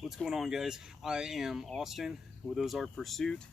What's going on, guys? I am Austin with Ozark Pursuit.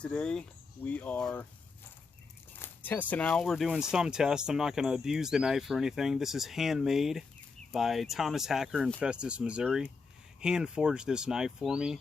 Today we are testing out. We're doing some tests. I'm not going to abuse the knife or anything. This is handmade by Thomashacker in Festus, Missouri. Hand forged this knife for me.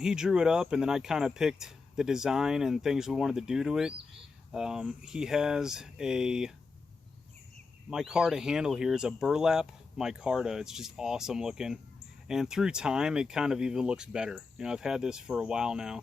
He drew it up and then I kind of picked the design and things we wanted to do to it. He has a micarta handle here. It's a burlap micarta. It's just awesome looking. And through time, it kind of even looks better. You know, I've had this for a while now.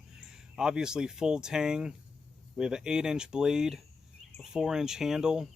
Obviously, full tang. We have an 8-inch blade, a 4-inch handle.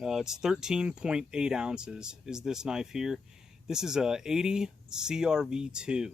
It's 13.8 ounces is this knife here. This is a 80 CRV2.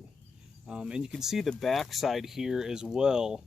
And you can see the back side here as well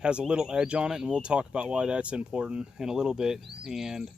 has a little edge on it, and we'll talk about why that's important in a little bit and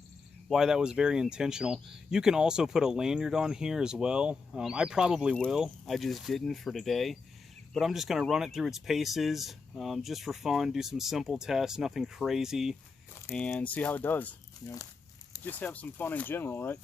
why that was very intentional. You can also put a lanyard on here as well. I probably will. I just didn't for today. But I'm just going to run it through its paces just for fun, do some simple tests, nothing crazy, and see how it does. You know, just have some fun in general, right?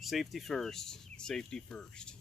Safety first. Safety first.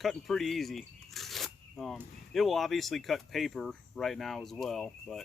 Cutting pretty easy. It will obviously cut paper right now as well, but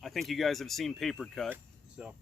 I think you guys have seen paper cut, so.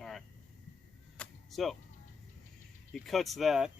Alright, so he cuts that.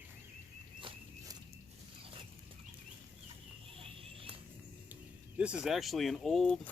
This is actually an old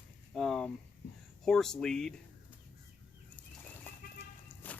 horse lead.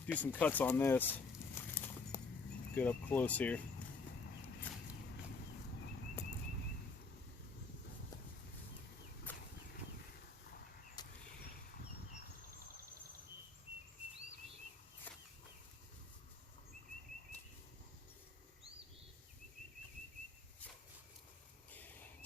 Do some cuts on this. Get up close here.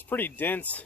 Pretty dense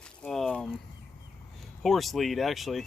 horse lead actually,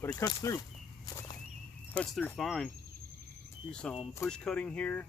but it cuts through fine. Do some push cutting here.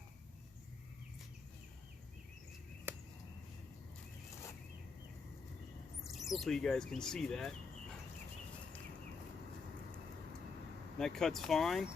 Hopefully you guys can see that. That cuts fine.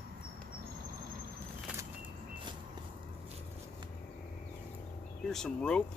Here's some rope.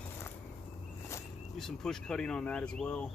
Do some push cutting on that as well.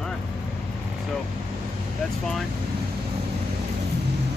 Alright, so that's fine.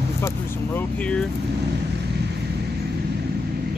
We'll cut through some rope here.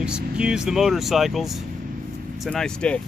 Excuse the motorcycles. It's a nice day.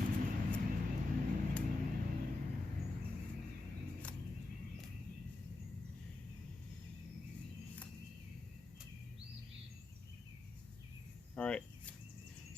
Alright,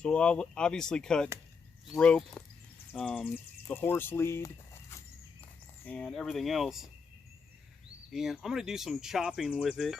so I'll obviously cut rope, the horse lead, and everything else. And I'm going to do some chopping with it.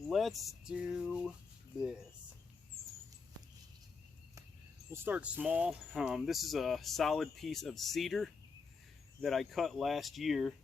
Let's do this. We'll start small. This is a solid piece of cedar that I cut last year.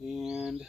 And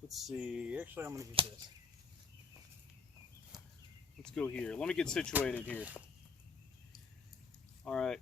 let's see, actually I'm going to use this. Let's go here. Let me get situated here. All right.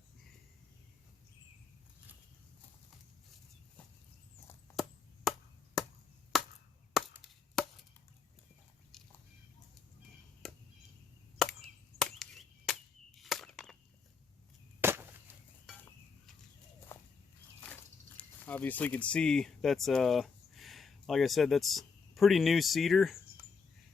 Obviously you can see that's like I said, that's pretty new cedar.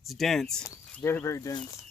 It's dense, very, very dense.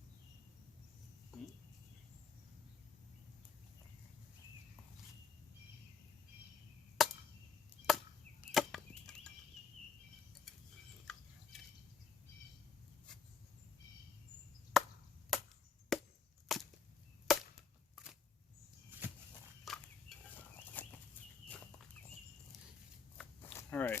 All right,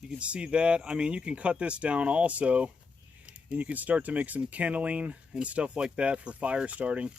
you can see that. I mean, you can cut this down also, and you can start to make some kindling and stuff like that for fire starting.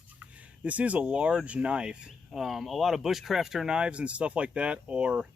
This is a large knife. A lot of bushcrafter knives and stuff like that are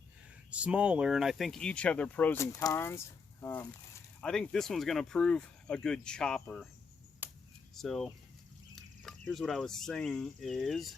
smaller, and I think each have their pros and cons. I think this one's going to prove a good chopper. So here's what I was saying is,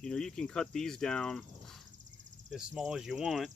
you know, you can cut these down as small as you want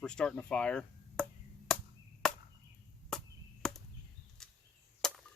for starting a fire.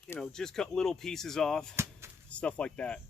You know, just cut little pieces off, stuff like that.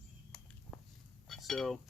So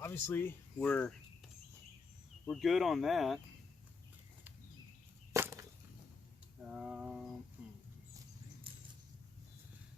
obviously we're good on that.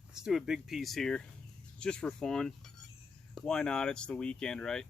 Let's do a big piece here, just for fun. Why not? It's the weekend, right?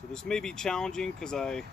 So this may be challenging because I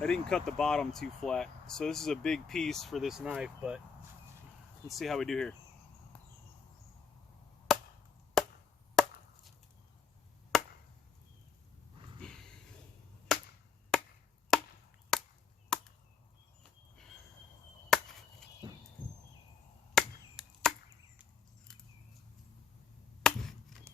didn't cut the bottom too flat. So this is a big piece for this knife, but let's see how we do here.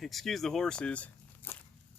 Excuse the horses.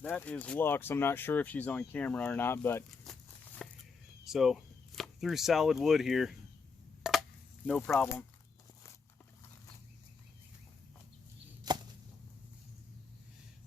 That is Lux. I'm not sure if she's on camera or not, but so through solid wood here, no problem.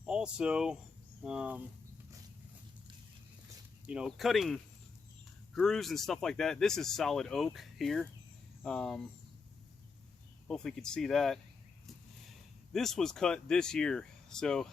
Also, you know, cutting grooves and stuff like that, this is solid oak here. Hopefully you can see that. This was cut this year, so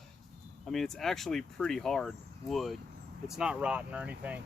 I mean, it's actually pretty hard wood. It's not rotten or anything.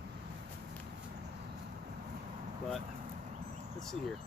But let's see here.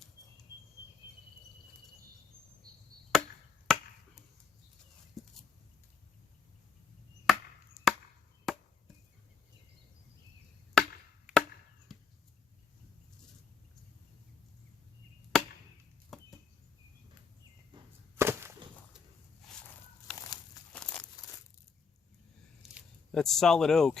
That's solid oak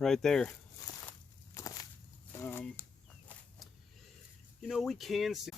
right there. You know, we can see.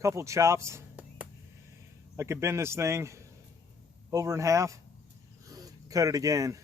Couple chops. I could bend this thing over in half, cut it again.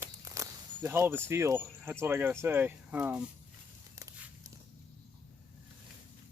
It's a hell of a steel, that's what I gotta say.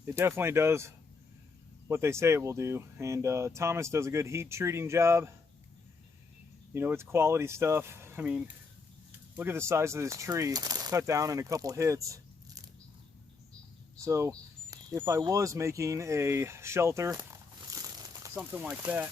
It definitely does what they say it will do, and Thomas does a good heat treating job. You know, it's quality stuff. I mean, look at the size of this tree, cut down in a couple hits. So if I was making a shelter, something like that,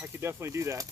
I could definitely do that.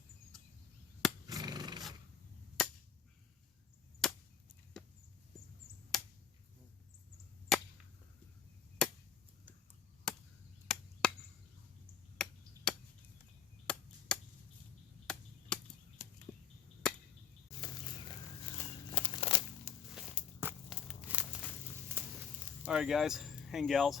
All right, guys and gals,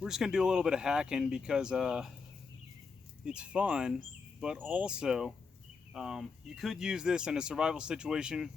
we're just gonna do a little bit of hacking because it's fun, but also you could use this in a survival situation,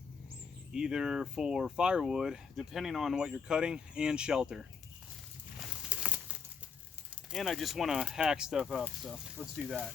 either for firewood, depending on what you're cutting, and shelter. And I just want to hack stuff up, so let's do that.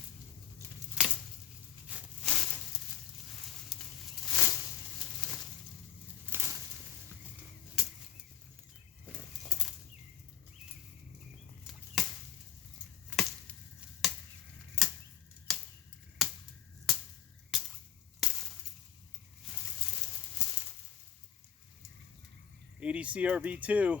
CRV2.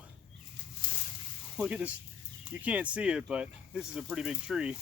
Look at this. You can't see it, but this is a pretty big tree.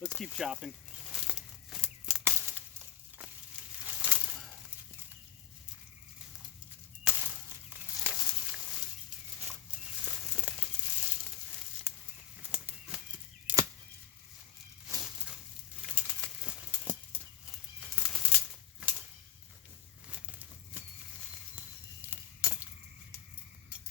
Let's keep chopping.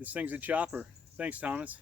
This thing's a chopper. Thanks, Thomas.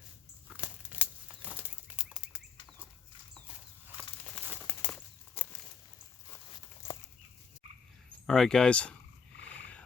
All right, guys,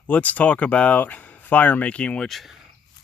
let's talk about fire making, which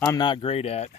I'm not great at.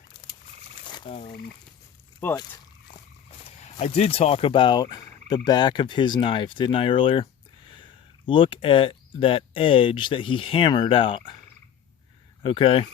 But I did talk about the back of his knife, didn't I, earlier? Look at that edge that he hammered out. Okay,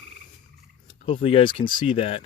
hopefully you guys can see that.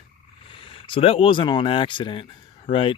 So that wasn't on accident, right?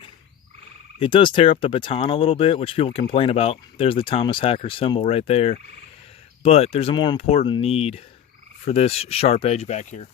It does tear up the baton a little bit, which people complain about. There's the Thomas Hacker symbol right there. But there's a more important need for this sharp edge back here.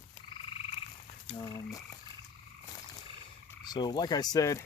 So like I said,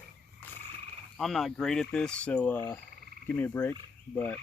I'm not great at this, so give me a break, but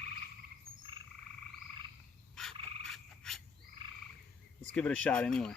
let's give it a shot anyway.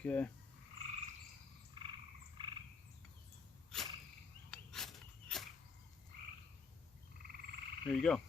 Okay. There you go.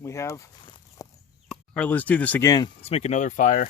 We have. All right, let's do this again. Let's make another fire.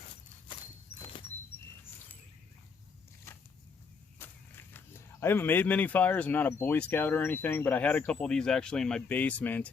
I haven't made many fires. I'm not a Boy Scout or anything, but I had a couple of these actually in my basement,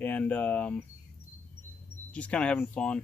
and just kind of having fun.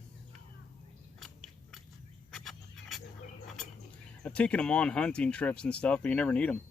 I've taken them on hunting trips and stuff, but you never need them.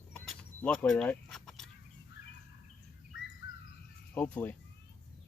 Luckily, right? Hopefully.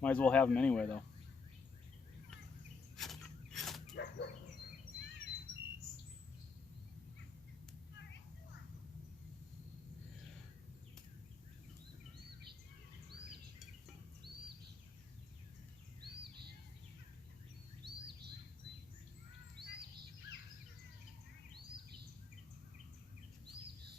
Might as well have them anyway, though.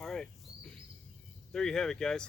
All right, there you have it, guys.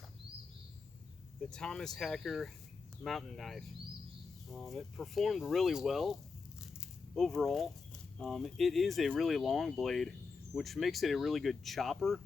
The Thomas Hacker mountain knife. It performed really well overall. It is a really long blade, which makes it a really good chopper.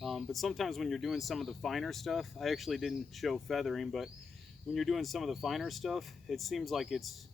But sometimes when you're doing some of the finer stuff, I actually didn't show feathering, but when you're doing some of the finer stuff, it seems like it's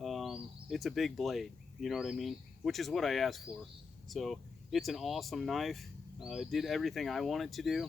a big blade, you know what I mean? Which is what I asked for. So it's an awesome knife. It did everything I want it to do,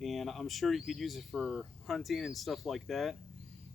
and I'm sure you could use it for hunting and stuff like that.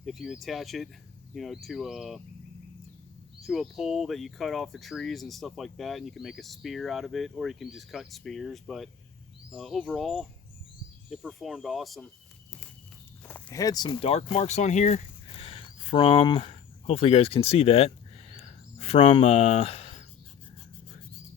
If you attach it, you know, to a pole that you cut off the trees and stuff like that, and you can make a spear out of it, or you can just cut spears. But overall, it performed awesome. It had some dark marks on here from, hopefully you guys can see that, from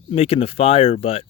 making the fire, but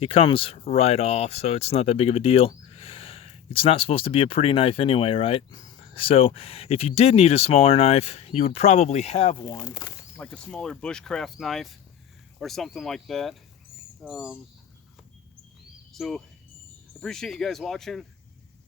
it comes right off, so it's not that big of a deal. It's not supposed to be a pretty knife anyway, right? So if you did need a smaller knife, you would probably have one, like a smaller bushcraft knife or something like that. So appreciate you guys watching.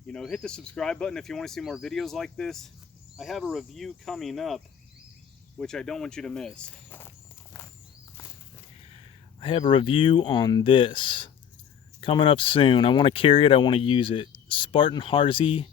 You know, hit the subscribe button if you want to see more videos like this. I have a review coming up, which I don't want you to miss. I have a review on this coming up soon. I want to carry it. I want to use it. Spartan Harzy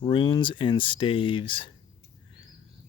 Runes and Staves.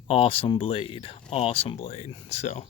Awesome blade. Awesome blade. So,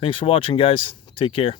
thanks for watching, guys. Take care.